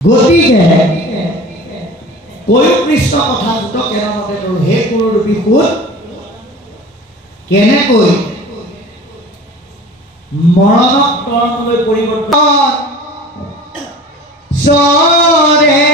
গতিকে কৈও কৃষ্ণ কথা দুট কেনেমতে তোৰ হে কুৰুৰূপী সুত কেনেকৈ মৰণক তৰণলৈ পৰিৱৰ্তন সৰে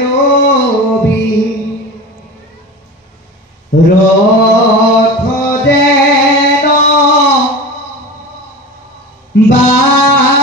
ৰবি ৰথ দেন বায়ু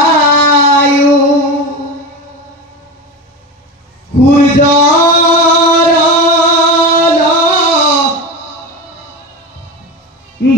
সূৰ্যৰ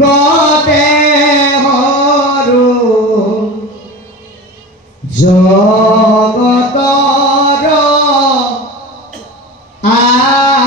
গতে হৰো জগতৰ আয়ু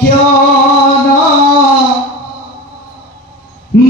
ক্ষণ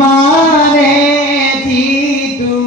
মানে যিটো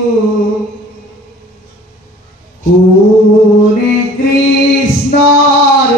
কোনে কৃষ্ণৰ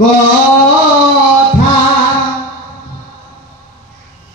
কথা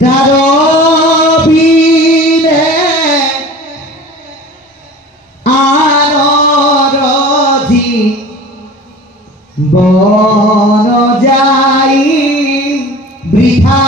তাৰ বিনে আনৰধি বন যাই বৃথা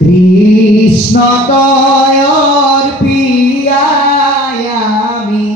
কৃষ্ণ তয়ৰ পিয়াই আমি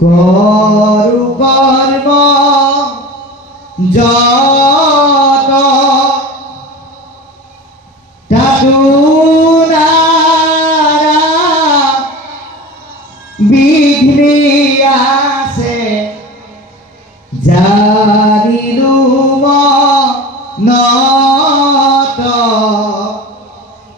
কৰো কৰ্ম যত তাতো নাৰা বিঘ্নি আছে জানিলো মনত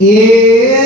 এ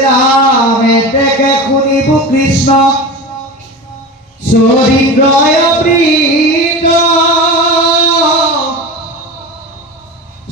ৰামে তেকে শুনিব কৃষ্ণ চৰিদ্ৰয় প্ৰীত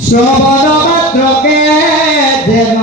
শ্ৰৱণ মাত্ৰকে যেন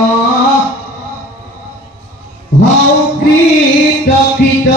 হও কৃত কৃত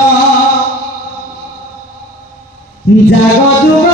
জাগযুগ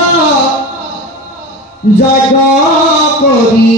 যজ্ঞ কৰি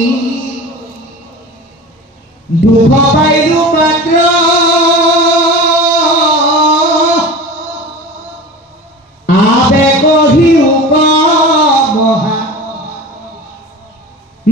দুখ পাইলো মাত্ৰ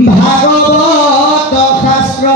ভাগৱত শাস্ত্ৰ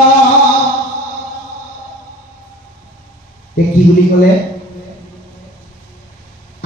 কি বুলি ক'লে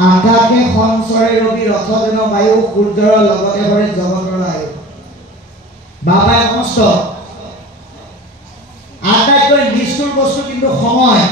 আকাশে সঞ্চৰে ৰবি ৰথ দেন বায়ু সূৰ্যৰ লগতে ভৰে জগতৰ আয়ু বাবাই সমস্ত আটাইতকৈ নিষ্ঠুৰ বস্তু কিন্তু সময়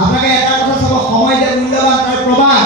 আপোনালোকে এটা কথা চাব সময় যে মূল্যৱান তাৰ প্ৰমাণ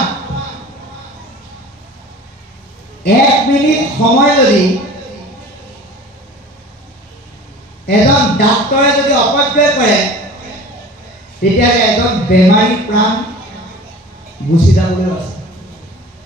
1 মিনিট সময় যদি এজন ডাক্তৰে যদি অপব্যয় কৰে তেতিয়াহ'লে এজন বেমাৰী প্ৰাণ গুচি যাবলৈ আছে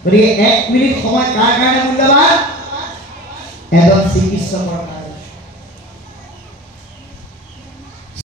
গতিকে 1 মিনিট সময় কাৰ কাৰণে মূল্যৱান এজন চিকিৎসকৰ কাৰণে